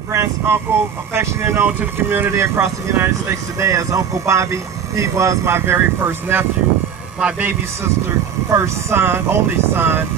Grant's uncle, affectionately known to the community across the United States today as Uncle Bobby. He was my very first nephew, my baby sister, first son, only son,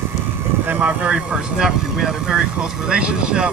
and my very first nephew. We had a very close relationship.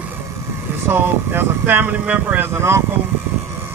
And so as a family member, as an uncle,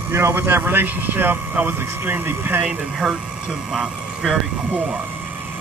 you know, with that relationship, I was extremely pained and hurt to my very core.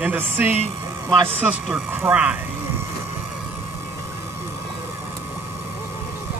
And to see my sister cry.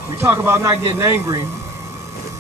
We talk about not getting angry,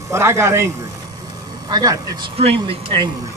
but I got angry. I got extremely angry.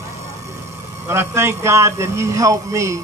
But I thank God that He helped me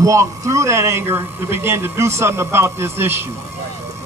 walk through that anger to begin to do something about this issue.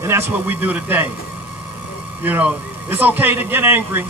And that's what we do today. You know, it's okay to get angry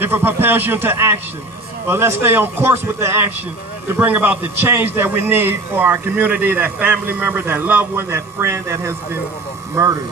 if it propels you into action. But let's stay on course with the action to bring about the change that we need for our community, that family member, that loved one, that friend that has been murdered.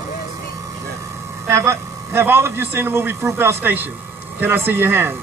Have all of you seen the movie Fruitvale Station? Can I see your hands?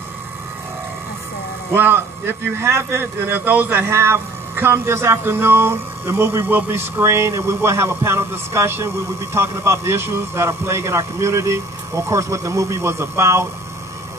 Well, if you haven't, and if those that have, come this afternoon. The movie will be screened and we will have a panel discussion. We will be talking about the issues that are plaguing our community, of course what the movie was about,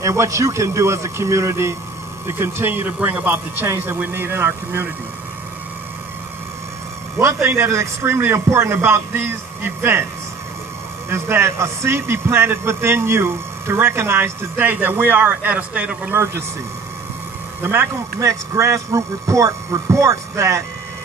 and what you can do as a community to continue to bring about the change that we need in our community. One thing that is extremely important about these events is that a seed be planted within you to recognize today that we are at a state of emergency. The Malcolm X Grassroots Report reports that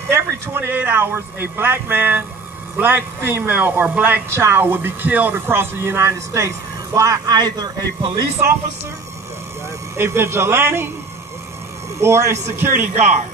every 28 hours, a black man, black female, or black child will be killed across the United States by either a police officer, a vigilante, or a security guard.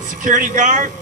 Security guard,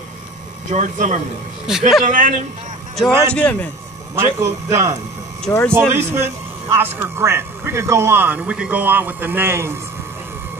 George Zimmerman. Vigilante, George Goodman. Michael Dunn. George Policeman, Zimmerman. Oscar Grant. We could go on, and we can go on with the names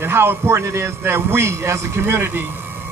and how important it is that we, as a community,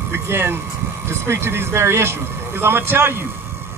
begin to speak to these very issues. Because I'm going to tell you,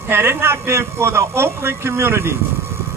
had it not been for the Oakland community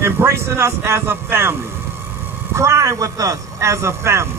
embracing us as a family, crying with us as a family,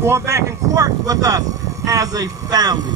going back in court with us as a family,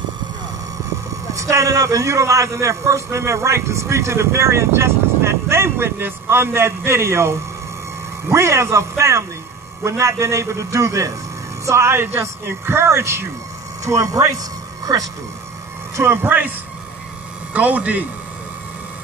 standing up and utilizing their First Amendment right to speak to the very injustice that they witnessed on that video, we as a family would not have been able to do this. So I just encourage you to embrace Crystal, to embrace Goldie.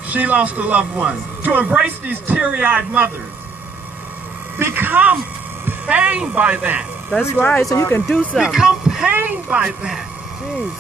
She lost a loved one. To embrace these teary-eyed mothers. Become pained by that. That's right, so you can do something. Become pained by that. Jeez.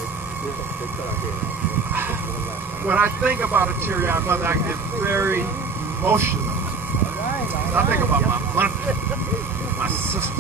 When I think about a teary-eyed mother, I get very emotional. I think about my mother, my sister.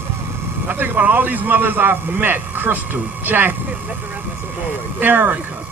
I think about all these mothers I've met, Crystal, Jackie, Erica,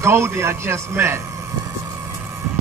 Goldie I just met.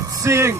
Seeing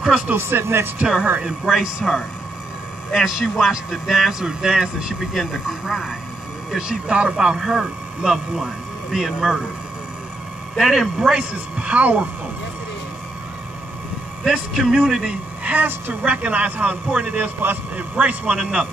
Crystal sit next to her, embrace her, as she watched the dancers dance and she began to cry because she thought about her loved one being murdered. That embrace is powerful. This community has to recognize how important it is for us to embrace one another.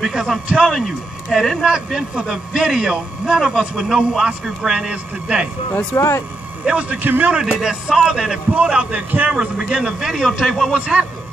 Because I'm telling you, had it not been for the video, none of us would know who Oscar Grant is today. That's right. It was the community that saw that and pulled out their cameras and began to videotape what was happening.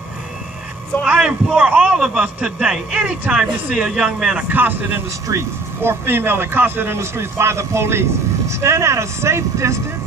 So I implore all of us today, anytime you see a young man accosted in the street or female accosted in the streets by the police, stand at a safe distance,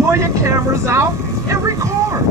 pull your cameras out, and record.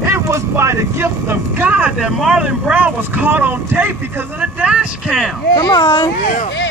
It was by the gift of God that Marlon Brown was caught on tape because of the dash cam. Come on.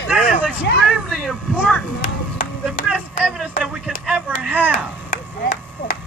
That is extremely important. The best evidence that we can ever have.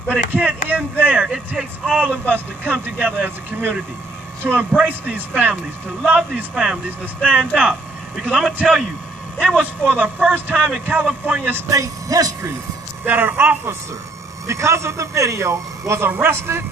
But it can't end there. It takes all of us to come together as a community, to embrace these families, to love these families, to stand up. Because I'm going to tell you, it was for the first time in California state history that an officer, because of the video, was arrested,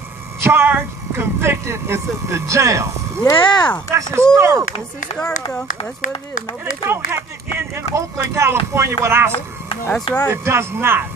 charged, convicted, and sent to jail. Yeah. That's historical. It's historical. That's what it is. No And it victim. don't have to end in Oakland, California with Oscar. That's right. It does not.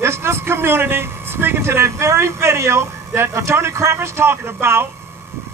It's this community speaking to that very video that Attorney Kramer's talking about,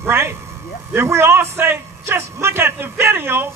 right? And we all say, just look at the video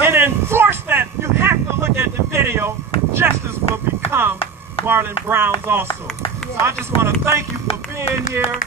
and enforce that. You have to look at the video. Justice will become Marlon Browns also. So I just want to thank you for being here.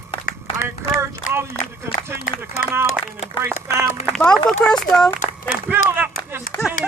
I encourage all of you to continue to come out and embrace families. Vote for Crystal. And build up this team,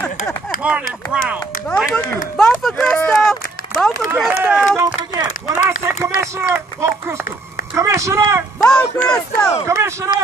Marlon Brown. Thank you. Vote for Crystal. Vote for Hey, Crystal. don't forget, when I say commissioner, vote Crystal. Commissioner, Vote Crystal. Commissioner,